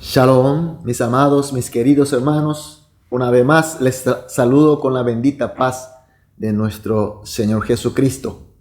Shalom, mis amados, mis queridos hermanos. Una vez más les saludo con la bendita paz de nuestro Señor Jesucristo.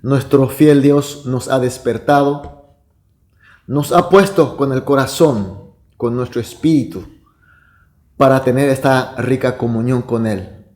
Nuestro fiel Dios nos ha despertado, nos ha puesto con el corazón, con nuestro espíritu, para tener esta rica comunión con Él.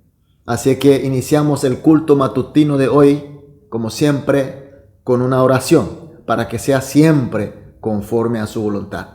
Así que iniciamos el culto matutino de hoy, como siempre, con una oración, para que sea siempre conforme a su voluntad.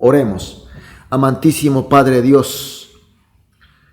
Oremos. Amantísimo Padre Dios,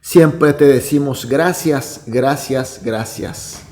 siempre te decimos gracias, gracias, gracias.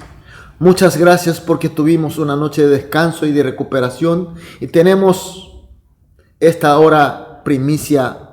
Muchas gracias porque tuvimos una noche de descanso y de recuperación y tenemos esta hora primicia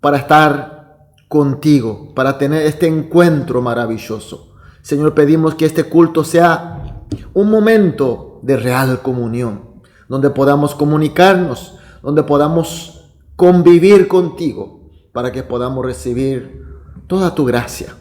para estar contigo, para tener este encuentro maravilloso. Señor, pedimos que este culto sea un momento de real comunión, donde podamos comunicarnos, donde podamos convivir contigo, para que podamos recibir toda tu gracia.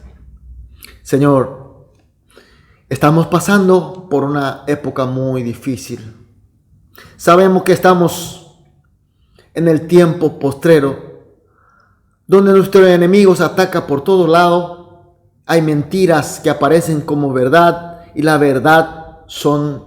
Señor, estamos pasando por una época muy difícil. Sabemos que estamos en el tiempo postrero, donde nuestros enemigos atacan por todo lado. Hay mentiras que aparecen como verdad y la verdad son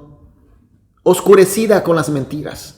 oscurecida con las mentiras.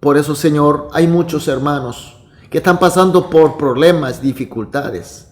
Por eso, Señor, hay muchos hermanos que están pasando por problemas, dificultades.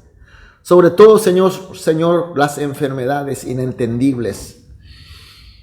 Sobre todo, Señor, las enfermedades inentendibles.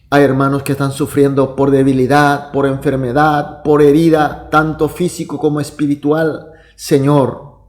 Hay hermanos que están sufriendo por debilidad, por enfermedad, por herida, tanto físico como espiritual. Señor,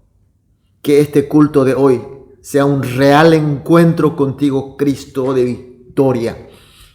que este culto de hoy sea un real encuentro contigo, Cristo de victoria.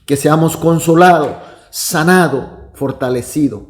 Que seamos consolados, sanados, fortalecidos.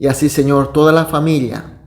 Y así, Señor, toda la familia,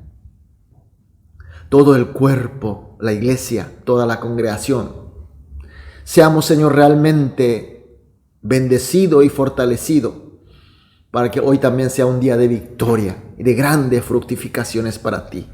todo el cuerpo, la iglesia, toda la congregación, seamos, Señor, realmente bendecidos y fortalecidos para que hoy también sea un día de victoria y de grandes fructificaciones para ti.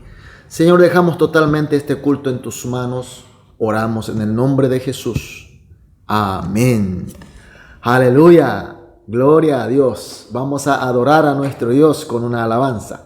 Señor, dejamos totalmente este culto en tus manos. Oramos en el nombre de Jesús. Amén. Aleluya. Gloria a Dios. Vamos a adorar a nuestro Dios con una alabanza.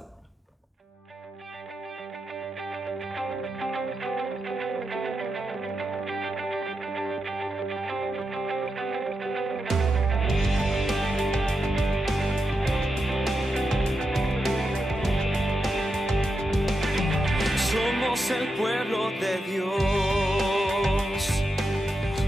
Somos el pueblo de Dios.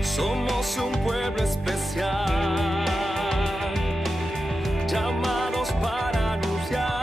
Somos un pueblo especial, llamados para anunciar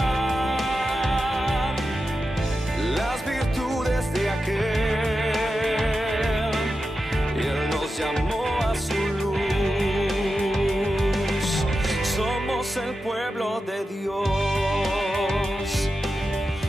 las virtudes de aquel. Él nos llamó a su luz. Somos el pueblo de Dios.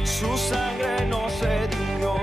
Su sangre nos redimió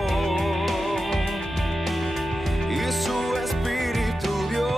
y su espíritu dio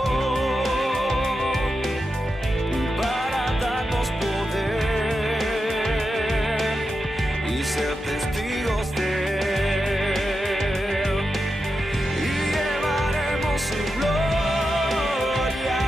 para darnos poder y ser testigos de Él. Y llevaremos su gloria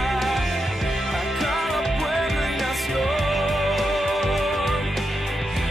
a cada pueblo y nación,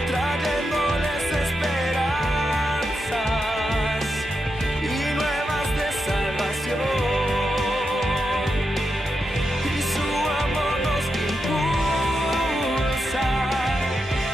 trayéndoles esperanzas y nuevas de salvación. Y su amor nos impulsa,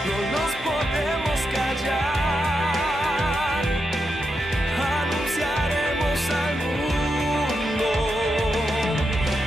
no nos podemos callar. Anunciaremos al mundo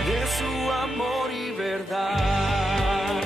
de su amor y verdad.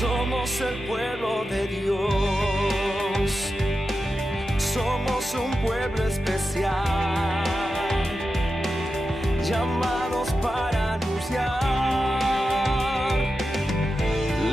Somos el pueblo de Dios. Somos un pueblo especial, llamados para anunciar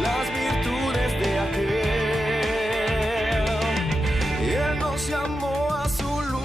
las virtudes de aquel. Él nos llamó a su luz.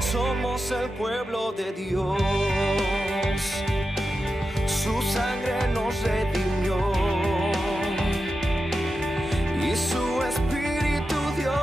Somos el pueblo de Dios. Su sangre nos redimió y su espíritu dio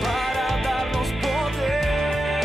para darnos poder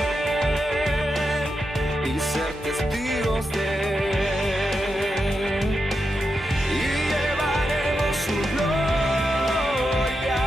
y ser testigos de Él. Y llevaremos su gloria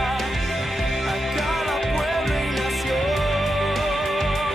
a cada pueblo y nación,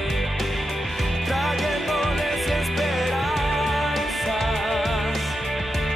trayéndoles esperanzas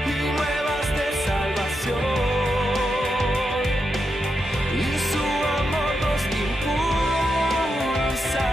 y nuevas de salvación. Y su amor nos impulsa,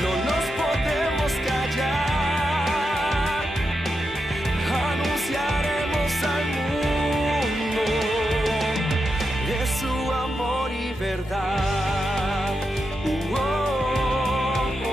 no nos podemos callar, anunciaremos al mundo de su amor y verdad. Oh, oh, oh,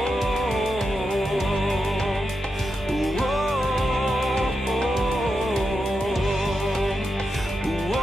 oh,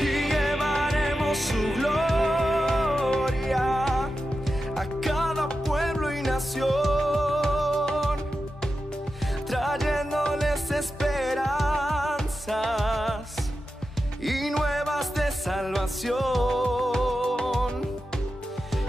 y llevaremos su gloria a cada pueblo y nación, trayéndoles esperanzas y nuevas de salvación.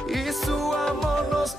Y su amor nos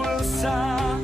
impulsa,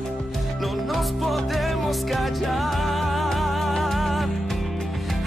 no nos podemos callar,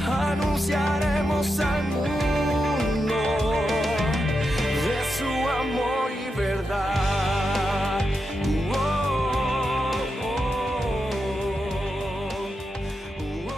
anunciaremos al mundo de su amor y verdad. Oh, oh, oh, oh.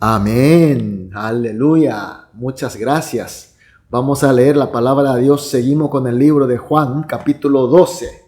Amén. Aleluya. Muchas gracias. Vamos a leer la palabra de Dios. Seguimos con el libro de Juan, capítulo 12,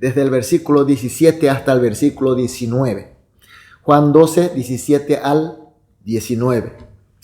desde el versículo 17 hasta el versículo 19. Juan 12, 17 al 19.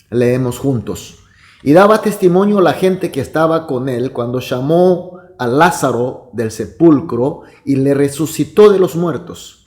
Leemos juntos. Y daba testimonio la gente que estaba con él cuando llamó a Lázaro del sepulcro y le resucitó de los muertos.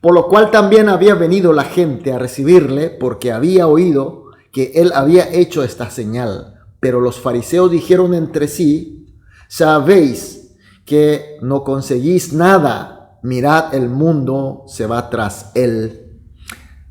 Por lo cual también había venido la gente a recibirle, porque había oído que él había hecho esta señal. Pero los fariseos dijeron entre sí: sabéis que no conseguís nada. Mirad, el mundo se va tras él.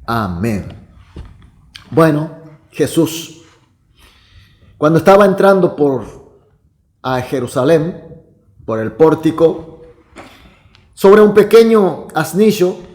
Amén. Bueno, Jesús, cuando estaba entrando a Jerusalén, por el pórtico, sobre un pequeño asnillo,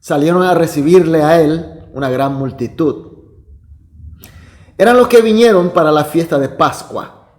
salieron a recibirle a él una gran multitud. Eran los que vinieron para la fiesta de Pascua.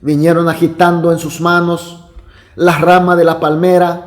Vinieron agitando en sus manos las ramas de la palmera,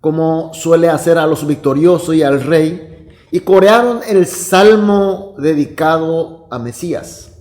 como suele hacer a los victoriosos y al rey, y corearon el salmo dedicado a Mesías.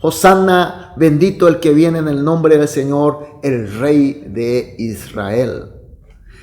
Hosanna, bendito el que viene en el nombre del Señor, el Rey de Israel.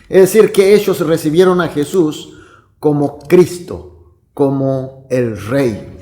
Es decir, que ellos recibieron a Jesús como Cristo, como el Rey.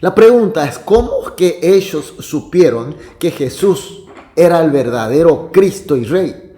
La pregunta es, ¿cómo que ellos supieron que Jesús era el verdadero Cristo y Rey?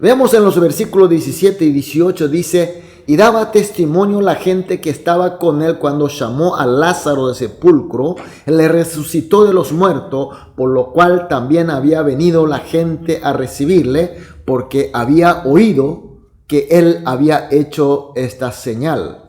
Vemos en los versículos 17 y 18, dice: y daba testimonio la gente que estaba con él cuando llamó a Lázaro del sepulcro, le resucitó de los muertos, por lo cual también había venido la gente a recibirle, porque había oído que él había hecho esta señal.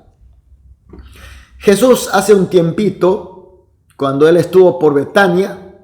Jesús hace un tiempito, cuando él estuvo por Betania,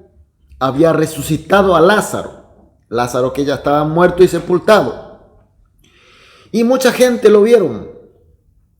había resucitado a Lázaro que ya estaba muerto y sepultado. Y mucha gente lo vieron.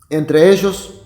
Entre ellos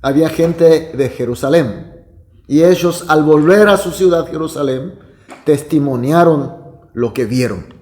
había gente de Jerusalén. Y ellos, al volver a su ciudad Jerusalén, testimoniaron lo que vieron.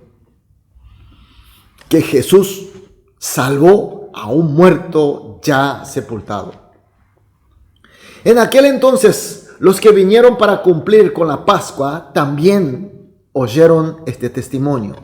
Que Jesús salvó a un muerto ya sepultado. En aquel entonces, los que vinieron para cumplir con la Pascua también oyeron este testimonio.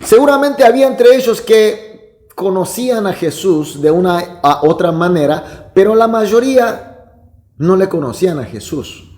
Seguramente había entre ellos que conocían a Jesús de una a otra manera, pero la mayoría no le conocían a Jesús.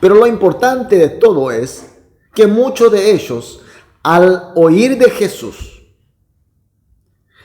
Pero lo importante de todo es que muchos de ellos, al oír de Jesús,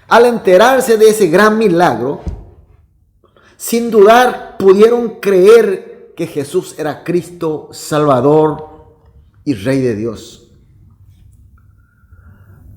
al enterarse de ese gran milagro, sin dudar pudieron creer que Jesús era Cristo, Salvador y Rey de Dios.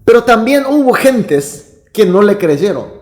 Pero también hubo gentes que no le creyeron.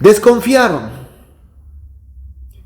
Desconfiaron.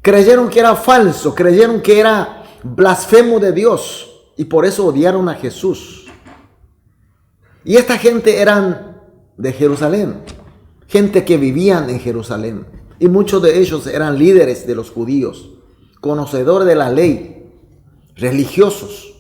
Creyeron que era falso, creyeron que era blasfemo de Dios y por eso odiaron a Jesús. Y esta gente eran de Jerusalén, gente que vivían en Jerusalén. Y muchos de ellos eran líderes de los judíos, conocedores de la ley, religiosos.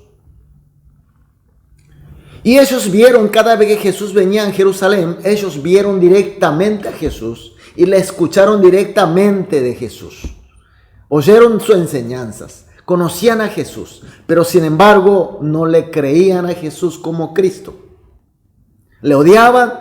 Y ellos vieron cada vez que Jesús venía en Jerusalén, ellos vieron directamente a Jesús y le escucharon directamente de Jesús. Oyeron sus enseñanzas, conocían a Jesús, pero sin embargo no le creían a Jesús como Cristo. Le odiaban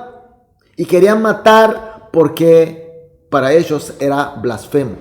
y querían matar porque para ellos era blasfemo.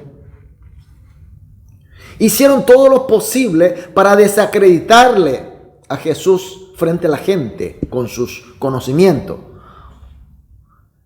Hicieron todo lo posible para desacreditarle a Jesús frente a la gente con sus conocimientos.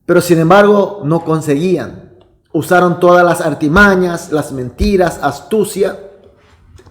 Pero sin embargo no conseguían. Usaron todas las artimañas, las mentiras, astucia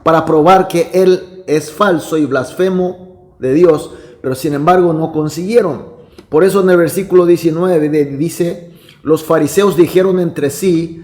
para probar que él es falso y blasfemo de Dios, pero sin embargo no consiguieron. Por eso en el versículo 19 dice, los fariseos dijeron entre sí,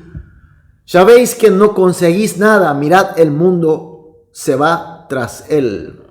ya veis que no conseguís nada, mirad, el mundo se va tras él.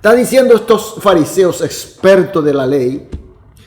Está diciendo estos fariseos expertos de la ley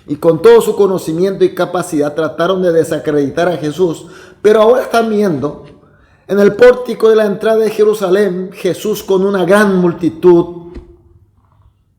y con todo su conocimiento y capacidad trataron de desacreditar a Jesús, pero ahora están viendo en el pórtico de la entrada de Jerusalén Jesús con una gran multitud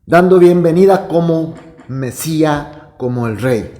dando bienvenida como Mesías, como el Rey.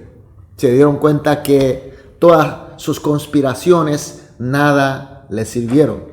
Se dieron cuenta que todas sus conspiraciones nada les sirvieron.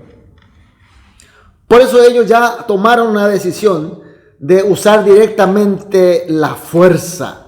Por eso ellos ya tomaron una decisión de usar directamente la fuerza,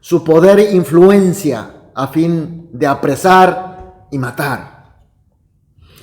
su poder e influencia a fin de apresar y matar.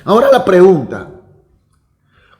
Ahora la pregunta,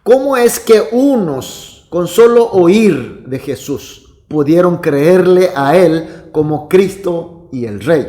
¿cómo es que unos con solo oír de Jesús pudieron creerle a él como Cristo y el Rey?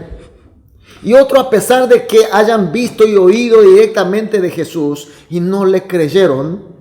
Y otros, a pesar de que hayan visto y oído directamente de Jesús y no le creyeron,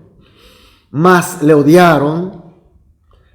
más le odiaron,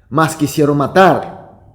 más quisieron matar.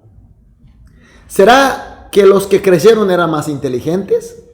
¿Será que los que creyeron eran más inteligentes?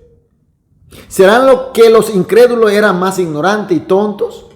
¿Será que los incrédulos eran más ignorantes y tontos?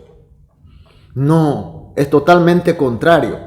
No, es totalmente contrario.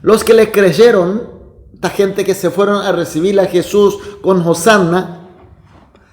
Los que le creyeron, esta gente que se fueron a recibir a Jesús con Hosanna,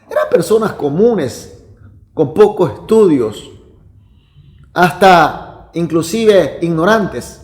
eran personas comunes, con pocos estudios, hasta inclusive ignorantes.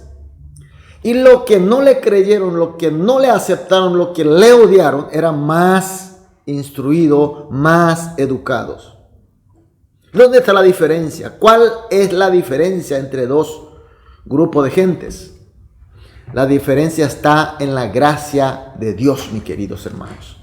Y lo que no le creyeron, lo que no le aceptaron, lo que le odiaron, eran más instruidos, más educados. ¿Dónde está la diferencia? ¿Cuál es la diferencia entre dos grupos de gentes? La diferencia está en la gracia de Dios, mis queridos hermanos.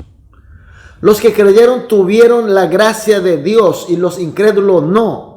Los que creyeron tuvieron la gracia de Dios y los incrédulos no.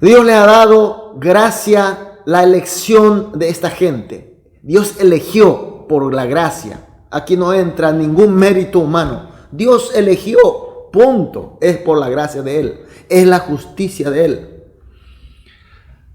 Dios le ha dado gracia, la elección de esta gente. Dios eligió por la gracia. Aquí no entra ningún mérito humano. Dios eligió, punto. Es por la gracia de Él. Es la justicia de Él.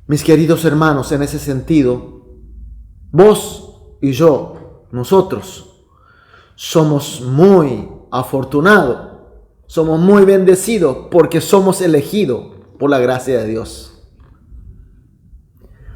Mis queridos hermanos, en ese sentido, vos y yo, nosotros, somos muy afortunados, somos muy bendecidos porque somos elegidos por la gracia de Dios.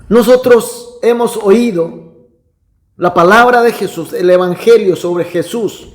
Nosotros hemos oído la palabra de Jesús, el evangelio sobre Jesús,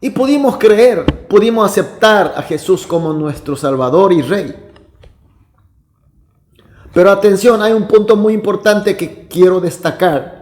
y pudimos creer, pudimos aceptar a Jesús como nuestro Salvador y Rey. Pero atención, hay un punto muy importante que quiero destacar.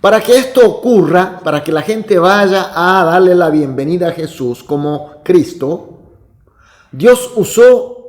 Para que esto ocurra, para que la gente vaya a darle la bienvenida a Jesús como Cristo, Dios usó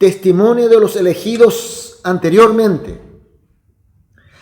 testimonio de los elegidos anteriormente.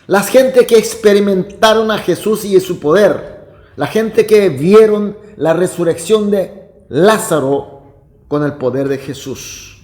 La gente que experimentaron a Jesús y su poder. La gente que vieron la resurrección de Lázaro con el poder de Jesús.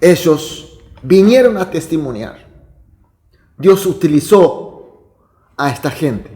Ellos vinieron a testimoniar. Dios utilizó a esta gente.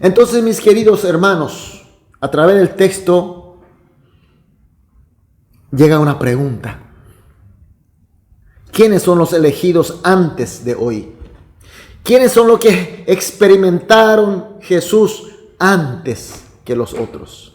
Entonces, mis queridos hermanos, a través del texto llega una pregunta. ¿Quiénes son los elegidos antes de hoy? ¿Quiénes son los que experimentaron Jesús antes que los otros.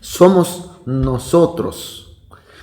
Somos nosotros.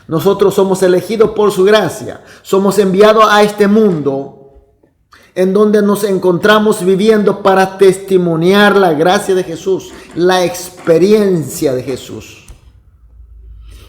Nosotros somos elegidos por su gracia. Somos enviados a este mundo en donde nos encontramos viviendo para testimoniar la gracia de Jesús, la experiencia de Jesús.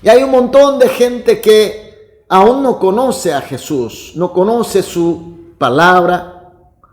Y hay un montón de gente que aún no conoce a Jesús, no conoce su palabra,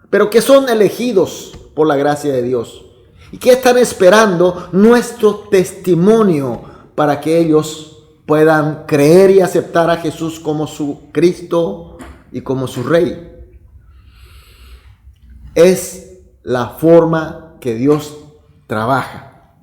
pero que son elegidos por la gracia de Dios y que están esperando nuestro testimonio para que ellos puedan creer y aceptar a Jesús como su Cristo y como su Rey. Es la forma que Dios trabaja.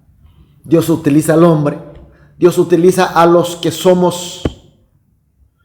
Dios utiliza al hombre. Dios utiliza a los que somos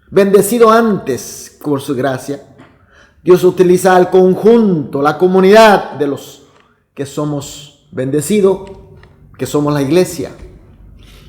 bendecidos antes por su gracia. Dios utiliza al conjunto, la comunidad de los que somos bendecidos, que somos la iglesia.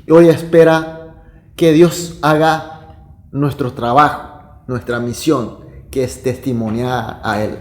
Y hoy espera que Dios haga nuestro trabajo, nuestra misión, que es testimoniar a Él.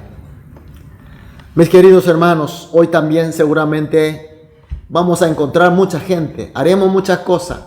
Mis queridos hermanos, hoy también seguramente vamos a encontrar mucha gente, haremos muchas cosas,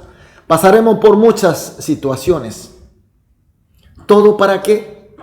pasaremos por muchas situaciones. ¿Todo para qué?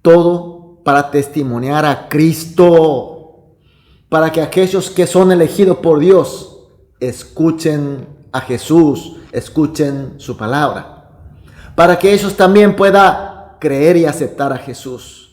Todo para testimoniar a Cristo, para que aquellos que son elegidos por Dios escuchen a Jesús, escuchen su palabra, para que ellos también puedan creer y aceptar a Jesús.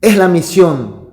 Es la misión.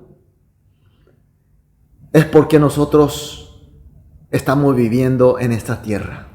Es porque nosotros estamos viviendo en esta tierra.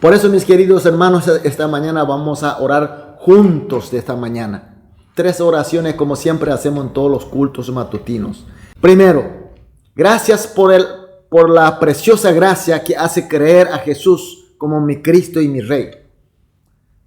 Por eso, mis queridos hermanos, esta mañana vamos a orar juntos de esta mañana. 3 oraciones como siempre hacemos en todos los cultos matutinos. Primero, gracias por la preciosa gracia que hace creer a Jesús como mi Cristo y mi Rey.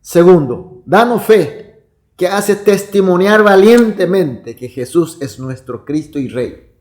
Segundo, danos fe que hace testimoniar valientemente que Jesús es nuestro Cristo y Rey.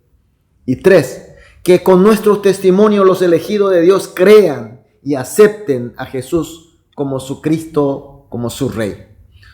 Y 3, que con nuestro testimonio los elegidos de Dios crean y acepten a Jesús como su Cristo, como su Rey.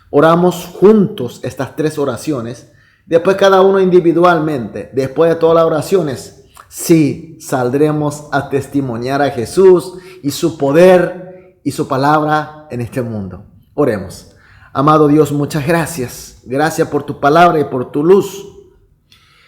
Oramos juntos estas 3 oraciones, después cada uno individualmente. Después de todas las oraciones, sí, saldremos a testimoniar a Jesús y su poder y su palabra en este mundo. Oremos. Amado Dios, muchas gracias. Gracias por tu palabra y por tu luz.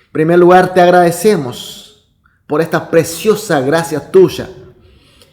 En primer lugar, te agradecemos por esta preciosa gracia tuya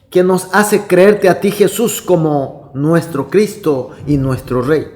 que nos hace creerte a ti, Jesús, como nuestro Cristo y nuestro Rey.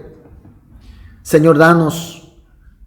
Señor, danos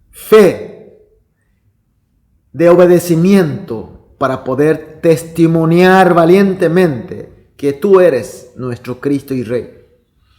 fe de obedecimiento para poder testimoniar valientemente que tú eres nuestro Cristo y Rey.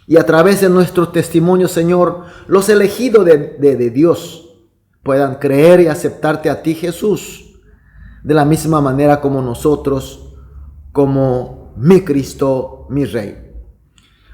Y a través de nuestro testimonio, Señor, los elegidos de Dios puedan creer y aceptarte a ti, Jesús, de la misma manera como nosotros, como mi Cristo, mi Rey.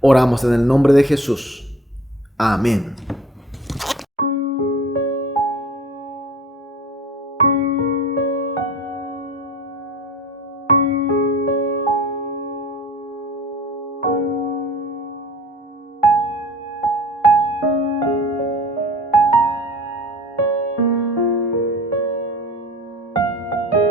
Oramos en el nombre de Jesús. Amén.